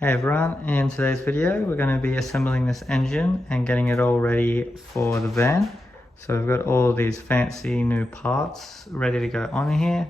Hey everyone, in today's video we're going to be assembling this engine and getting it all ready for the van. So we've got all these fancy new parts ready to go on here.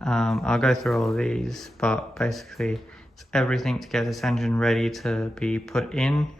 I'll go through all of these, but basically it's everything to get this engine ready to be put in.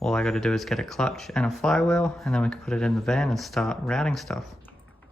All I got to do is get a clutch and a flywheel, and then we can put it in the van and start routing stuff.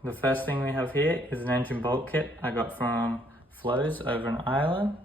The first thing we have here is an engine bolt kit I got from Flows over in Ireland.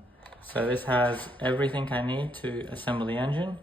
So this has everything I need to assemble the engine.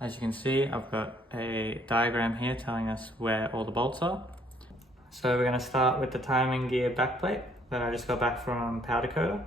As you can see, I've got a diagram here telling us where all the bolts are. So we're going to start with the timing gear backplate that I just got back from Powder Coater.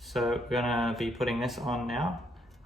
So we're going to be putting this on now.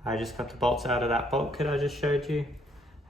I just got the bolts out of that bolt kit I just showed you,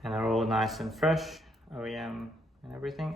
and they're all nice and fresh, OEM and everything.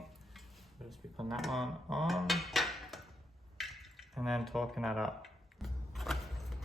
We'll just be putting that one on and then torquing that up.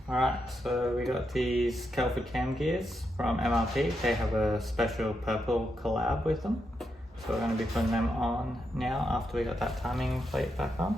Alright, so we got these Kelford cam gears from MRP. They have a special purple collab with them. So we're going to be putting them on now after we got that timing plate back on.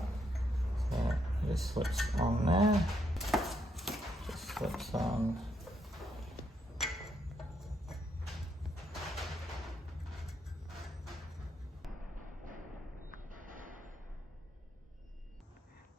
So it just slips on there. Just slips on.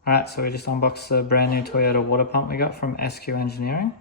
Alright, so we just unboxed the brand new Toyota water pump we got from SQ Engineering,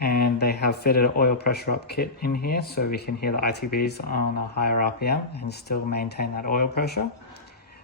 and they have fitted an oil pressure up kit in here so we can hear the ITBs on a higher RPM and still maintain that oil pressure.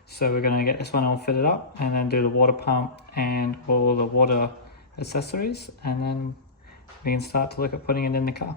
So we're going to get this one all fitted up and then do the water pump and all the water accessories, and then we can start to look at putting it in the car.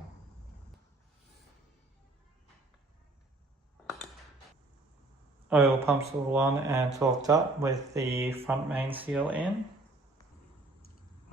Oil pumps all on and torqued up with the front main seal in.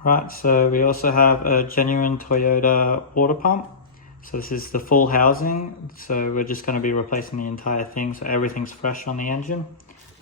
Right, so we also have a genuine Toyota water pump. So this is the full housing. So we're just going to be replacing the entire thing, so everything's fresh on the engine.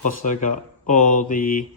Also got all the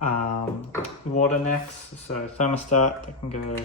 water necks, so thermostat that can go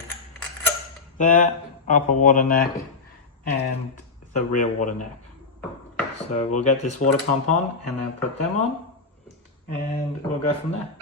there, upper water neck, and the rear water neck. So we'll get this water pump on and then put them on, and we'll go from there.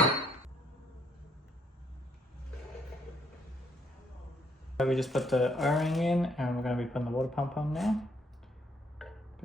So we just put the O-ring in, and we're going to be putting the water pump on now.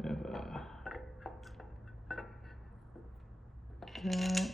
Bit of a... Okay.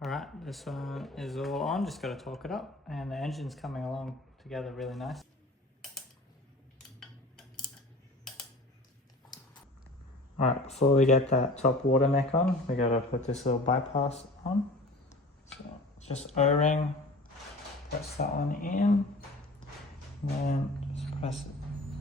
Alright, this one is all on, just got to torque it up, and the engine's coming along together really nice. Alright, before we get that top water neck on, we got to put this little bypass on. So just O-ring, press that one in, and then just press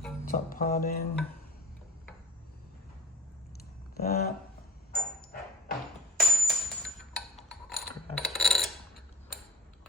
the top part in, that.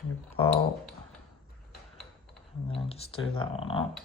Your bolt, and then just do that one up.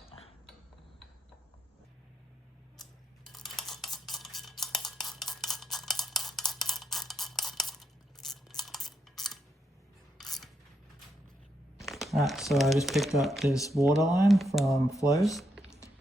Alright, so I just picked up this water line from Flows,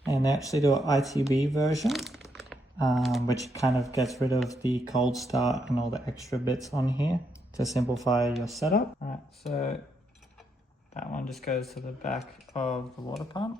and they actually do an ITB version, which kind of gets rid of the cold start and all the extra bits on here to simplify your setup. Alright, so that one just goes to the back of the water pump.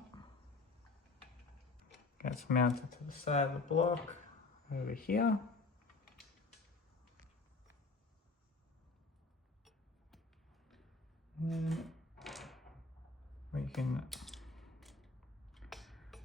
Gets mounted to the side of the block over here. And then we can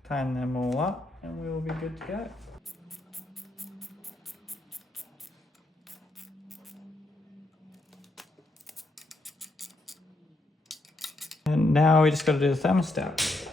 tighten them all up and we will be good to go. And now we just got to do the thermostat.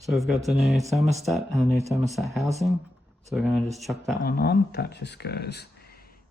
So we've got the new thermostat and the new thermostat housing. So we're going to just chuck that one on. That just goes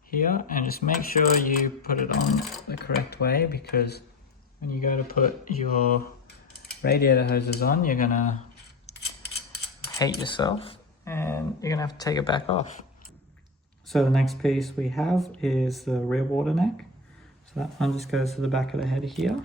here, and just make sure you put it on the correct way, because when you go to put your radiator hose is on, you're gonna hate yourself and you're gonna have to take it back off. So the next piece we have is the rear water neck. So that one just goes to the back of the head here.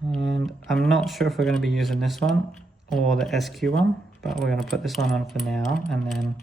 And I'm not sure if we're going to be using this one or the SQ one, but we're going to put this one on for now. And then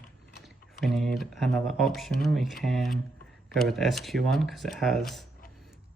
if we need another option, we can go with the SQ one because it has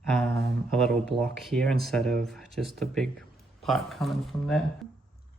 a little block here instead of just a big pipe coming from there.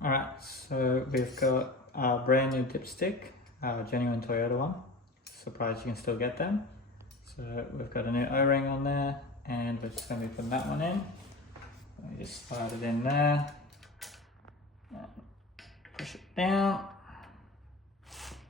All right, so we've got a brand new dipstick, genuine Toyota one. Surprised you can still get them. So we've got a new O-ring on there, and we're just going to be putting that one in. We just slide it in there, and push it down,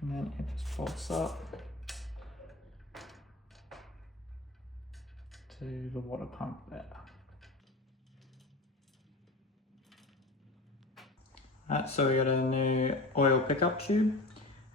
and then it just bolts up to the water pump there. So we got a new oil pickup tube,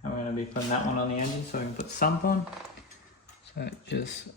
and we're going to be putting that one on the engine so we can put sump on. So just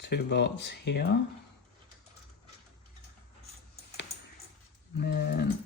2 bolts here, and then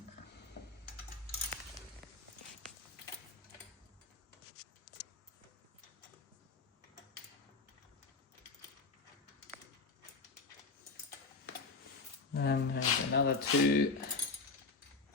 there's another 2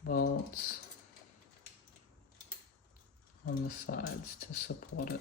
bolts on the sides to support it.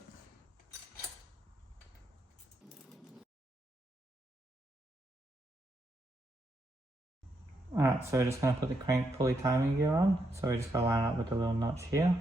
Alright, so we're just going to put the crank pulley timing gear on. So we just got to line up with the little nuts here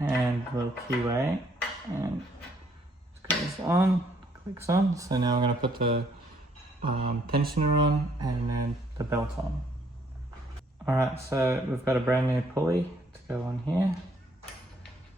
and the little keyway, and just goes on, clicks on. So now we're going to put the tensioner on and then the belt on. Alright, so we've got a brand new pulley to go on here.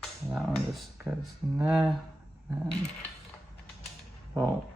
So that one just goes in there, and bolt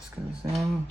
just goes in.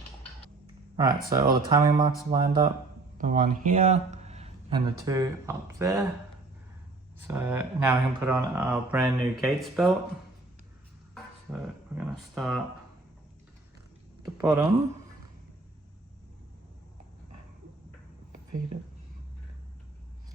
Alright, so all the timing marks are lined up. The one here and the 2 up there. So now we can put on our brand new Gates belt. So we're going to start at the bottom, feed it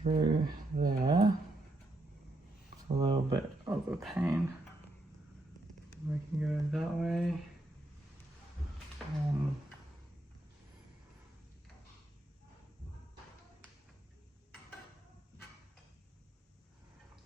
through there. It's a little bit of a pain. We can go that way.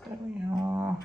There we are.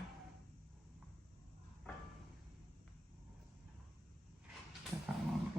Get that one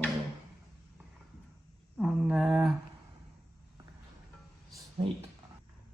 all on there. Sweet.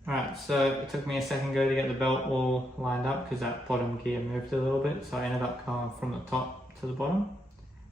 Alright, so it took me a second ago to get the belt all lined up because that bottom gear moved a little bit, so I ended up going from the top to the bottom.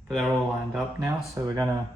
But they're all lined up now, so we're gonna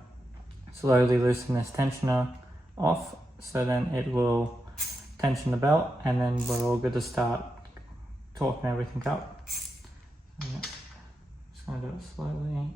slowly loosen this tensioner off, so then it will tension the belt, and then we're all good to start torquing everything up. So yeah, just gonna do it slowly.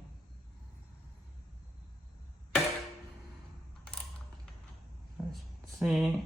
As you can see,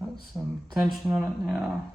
got some tension on it now.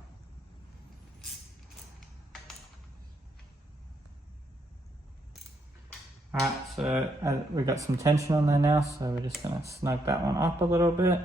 Alright, so we've got some tension on there now, so we're just going to snug that one up a little bit.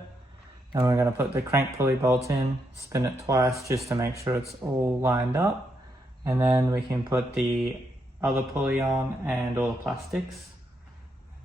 And we're going to put the crank pulley bolt in, spin it twice just to make sure it's all lined up. And then we can put the other pulley on and all the plastics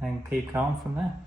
and keep going from there.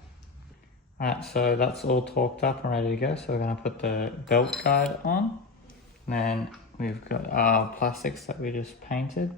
Alright, so that's all torqued up and ready to go. So we're going to put the belt guide on. And then we've got our plastics that we just painted,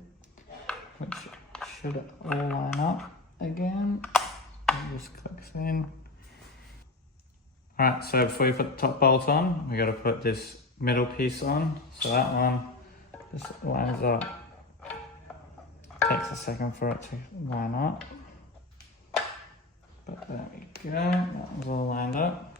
which should all line up again. It just clicks in. Alright, so before you put the top bolt on, we got to put this middle piece on. So that one just lines up. Takes a second for it to line up. But there we go, that one's all lined up.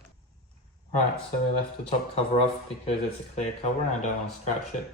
Alright, so we left the top cover off because it's a clear cover and I don't want to scratch it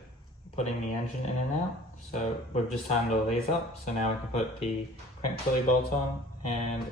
putting the engine in and out. So we've just timed all these up, so now we can put the crank pulley bolt on and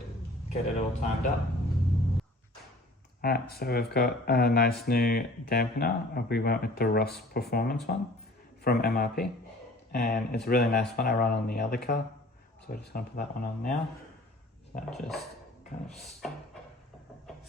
get it all timed up. Alright, so we've got a nice new dampener. We went with the Ross Performance one from MRP, and it's a really nice one. I run on the other car, so we're just going to put that one on now. So that just kind of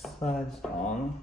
slides on.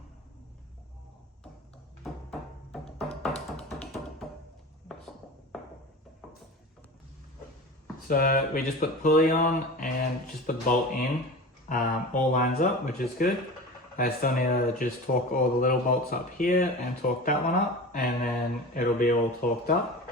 So we just put the pulley on and just put the bolt in. All lines up, which is good. I still need to just torque all the little bolts up here and torque that one up, and then it'll be all torqued up.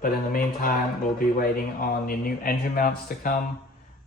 But in the meantime, we'll be waiting on the new engine mounts to come.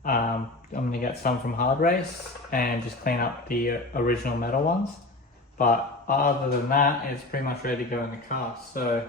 I'm going to get some from Hard Race and just clean up the original metal ones. But other than that, it's pretty much ready to go in the car. So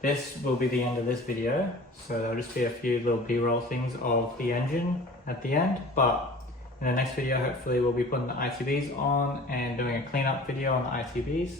this will be the end of this video. So there'll just be a few little B-roll things of the engine at the end. But in the next video, hopefully we'll be putting the ITBs on and doing a cleanup video on the ITBs.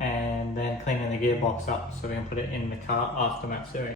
And then cleaning the gearbox up so we can put it in the car after Matsuri.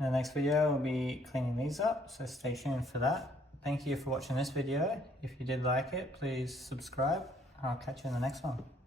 In the next video, we'll be cleaning these up, so stay tuned for that. Thank you for watching this video. If you did like it, please subscribe. I'll catch you in the next one.